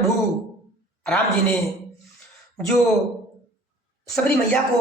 प्रभु राम जी ने जो सबरी मैया को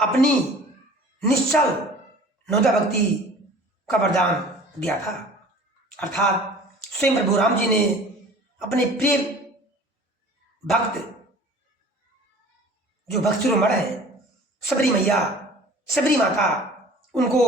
अपनी निश्चल नौदा भक्ति का वरदान दिया था, अर्थात स्वयं प्रभु राम जी ने अपने प्रिय भक्त जो भक्त शिरोमणि है सबरी मैया, सबरी माता, उनको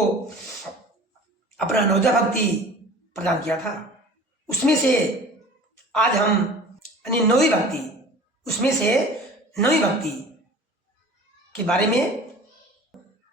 अपना नौदा भक्ति प्रदान किया था। उसमें से आज हम यानी नौवीं भक्ति, उसमें से नौवीं भक्ति के बारे में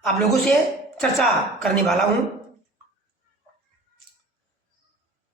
आप लोगों से चर्चा करने वाला हूं।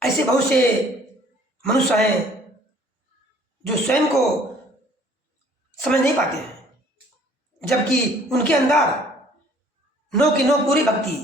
ऐसे बहुत से मनुष्य हैं जो स्वयं को समझ नहीं पाते हैं, जबकि उनके अंदर नौ की नौ पूरी भक्ति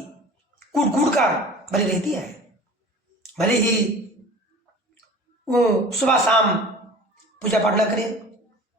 कूट कूट कर भरी रहती है। भले ही वो सुबह शाम पूजा पाठ ना करें,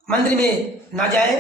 मंदिर में ना जाए,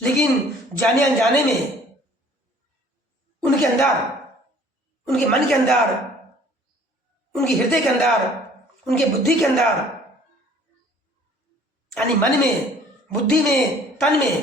लेकिन जाने अनजाने में उनके अंदर, उनके मन के अंदर, उनके हृदय के अंदर, उनके बुद्धि के अंदर, यानी मन में, बुद्धि में, तन में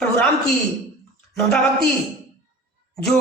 प्रभु राम की नौदा भक्ति जो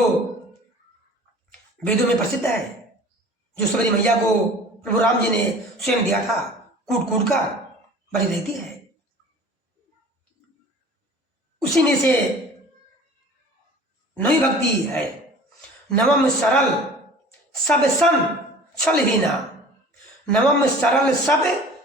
वेदों में प्रसिद्ध है, जो सबरी मैया को प्रभु राम जी ने स्वयं दिया था, कूट कूट कर बनी रहती है। उसी में से नई भक्ति है नवम सरल सब सन छलहीना, नवम सरल सब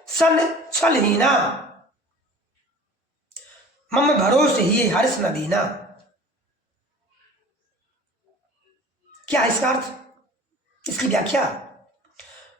सन छलहीना, मम भरोस ही हर्ष न दीना। क्या है इसका अर्थ, इसकी व्याख्या?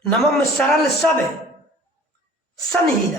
नवम सरल सब सनहीना,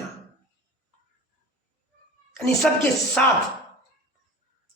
यानी सबके साथ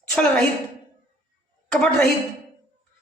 छल रहित, कपट रहित,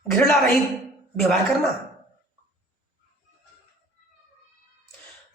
घृणा रहित व्यवहार करना।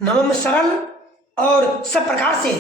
नवम सरल और सब प्रकार से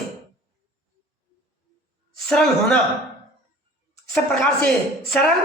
सरल होना, सब प्रकार से सरल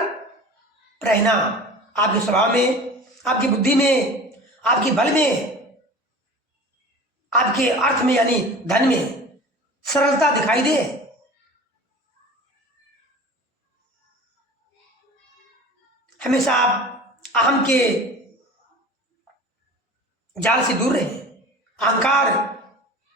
रहना। आपके स्वभाव में, आपकी बुद्धि में, आपके बल में, आपके अर्थ में यानी धन में सरलता दिखाई दे। हमेशा आप अहम के जाल से दूर रहें, अहंकार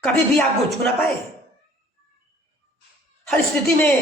कभी भी आपको छू ना पाए। हर स्थिति में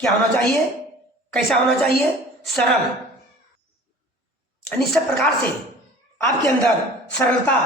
क्या होना चाहिए, कैसा होना चाहिए? सरल, यानी सब प्रकार से आपके अंदर सरलता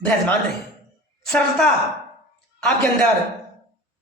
विराजमान रहे, सरलता आपके अंदर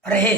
रहे,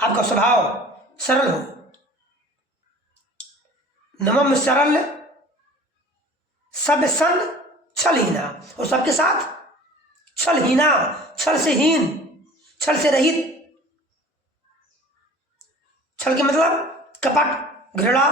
आपका स्वभाव सरल हो। नवम सरल सब सन छलहीना, और सबके साथ छलहीना, छल से हीन, छल से रहित। छल के मतलब कपट, घृणा,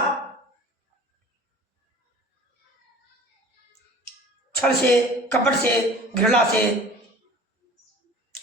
छल से, कपट से, घृणा से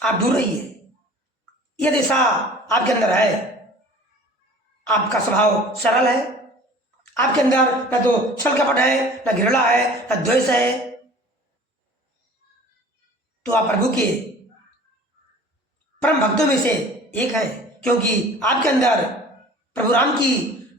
आप दूर रहिए। यदि ऐसा आपके अंदर है, आपका स्वभाव सरल है, आपके अंदर न तो छल कपट है, न घृणा है, न द्वेष है, तो आप प्रभु के परम भक्तों में से एक है, क्योंकि आपके अंदर प्रभु राम की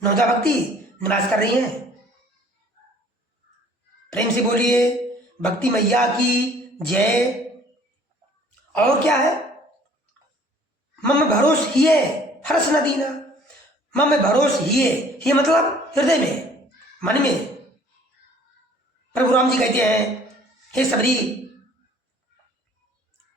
नौदा भक्ति निवास कर रही है। प्रेम से बोलिए भक्ति मैया की जय। और क्या है? मम भरोस हिये हर्ष न दीना, मम भरोस हिये मतलब हृदय में, मन में। प्रभु राम जी कहते हैं, हे सबरी,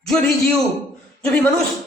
जो भी जीव, जो भी मनुष्य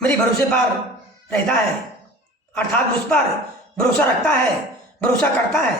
मेरे भरोसे पर रहता है, अर्थात मुझ पर भरोसा रखता है, भरोसा करता है,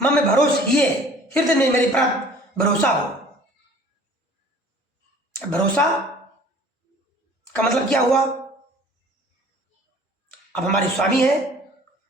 मम भरोस हिये, हृदय में मेरे पर भरोसा हो। भरोसा का मतलब क्या हुआ? अब हमारे स्वामी है,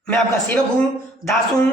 मैं आपका सेवक हूं, दास हूं,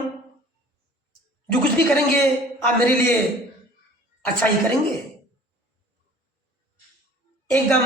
जो कुछ भी करेंगे आप मेरे लिए अच्छा ही करेंगे। एकदम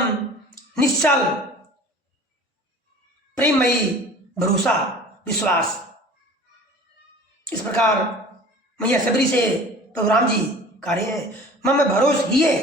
निश्चल प्रेममयी भरोसा, विश्वास। इस प्रकार मैया सबरी से प्रभु राम जी कह रहे हैं, मैं भरोस ही है,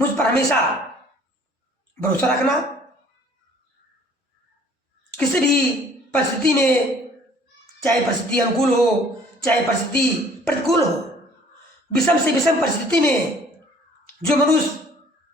मुझ पर हमेशा भरोसा रखना। किसी भी परिस्थिति में, चाहे परिस्थिति अनुकूल हो चाहे परिस्थिति प्रतिकूल हो, विषम से विषम परिस्थिति में जो मनुष्य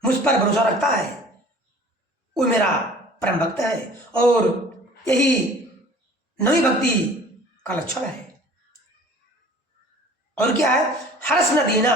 मुझ पर भरोसा रखता है वो मेरा परम भक्त है। और यही नवी भक्ति का लक्षण है। और क्या है? हर्ष न देना।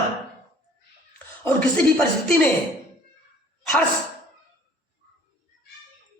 और किसी भी परिस्थिति में हर्ष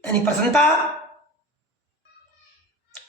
यानी प्रसन्नता,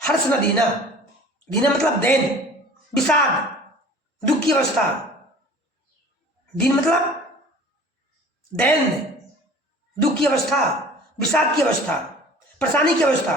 हर्ष न देना। देना मतलब दैन, विषाद, दुख की अवस्था। दीन मतलब दैन, दुख की अवस्था, विषाद की अवस्था, परेशानी की अवस्था।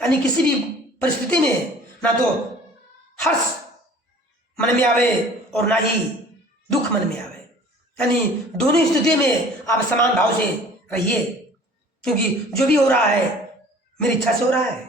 यानी किसी भी परिस्थिति में ना तो हर्ष मन में आवे और ना ही दुख मन में आवे। यानी दोनों स्थितियों में आप समान भाव से रहिए, क्योंकि जो भी हो रहा है मेरी इच्छा से हो रहा है।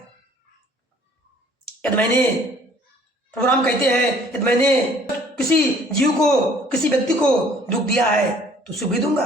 यदि मैंने, प्रभु राम कहते हैं, यदि मैंने किसी जीव को, किसी व्यक्ति को दुख दिया है तो सुख भी दूंगा।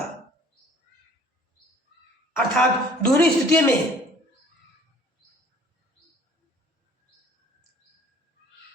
अर्थात दोनों स्थितियों में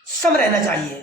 सम रहना चाहिए,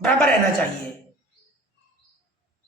बराबर रहना चाहिए।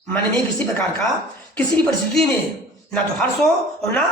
मन में किसी प्रकार का, किसी भी परिस्थिति में ना तो हर्ष हो और ना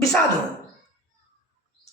विषाद हो।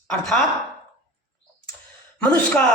अर्थात मनुष्य का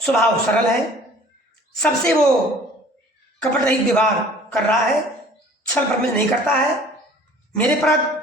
स्वभाव सरल है, सबसे वो कपट रहित व्यवहार कर रहा है, छल प्रपंच नहीं करता है। मेरे प्रति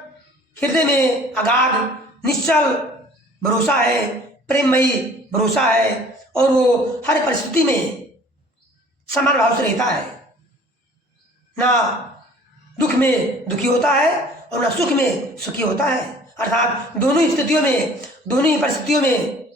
हृदय में अगाध निश्चल भरोसा है, प्रेममयी भरोसा है, और वो हर परिस्थिति में समान भाव से रहता है। ना दुख में दुखी होता है और ना सुख में सुखी होता है। अर्थात दोनों स्थितियों में, दोनों ही परिस्थितियों में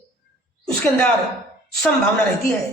उसके अंदर समभावना रहती है।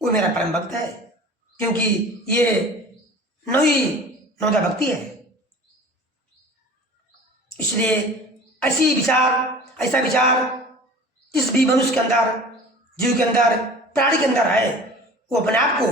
वो मेरा परम भक्त है, क्योंकि ये नौदा भक्ति है। इसलिए ऐसा विचार जिस भी मनुष्य के अंदर, जीव के अंदर, प्राणी के अंदर है, वो अपने आप को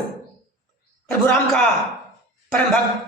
प्रभु राम का परम भक्त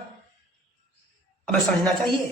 अब समझना चाहिए,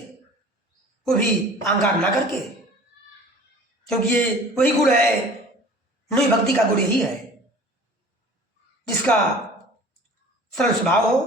वो भी अहंकार ना करके। क्योंकि ये वही गुण है, नई भक्ति का गुण यही है, जिसका सरल स्वभाव हो,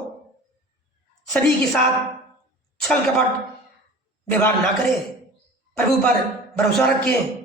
सभी के साथ छल कपट व्यवहार ना करे, प्रभु पर भरोसा रखें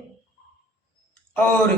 और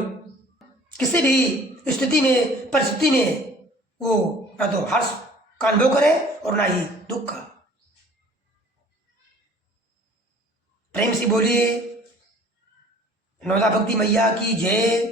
किसी भी स्थिति में, परिस्थिति में वो ना तो हर्ष का अनुभव करे और ना ही दुख का। प्रेम से बोलिए नौदा भक्ति मैया की जय।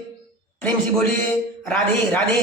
प्रेम से बोलिए राधे राधे।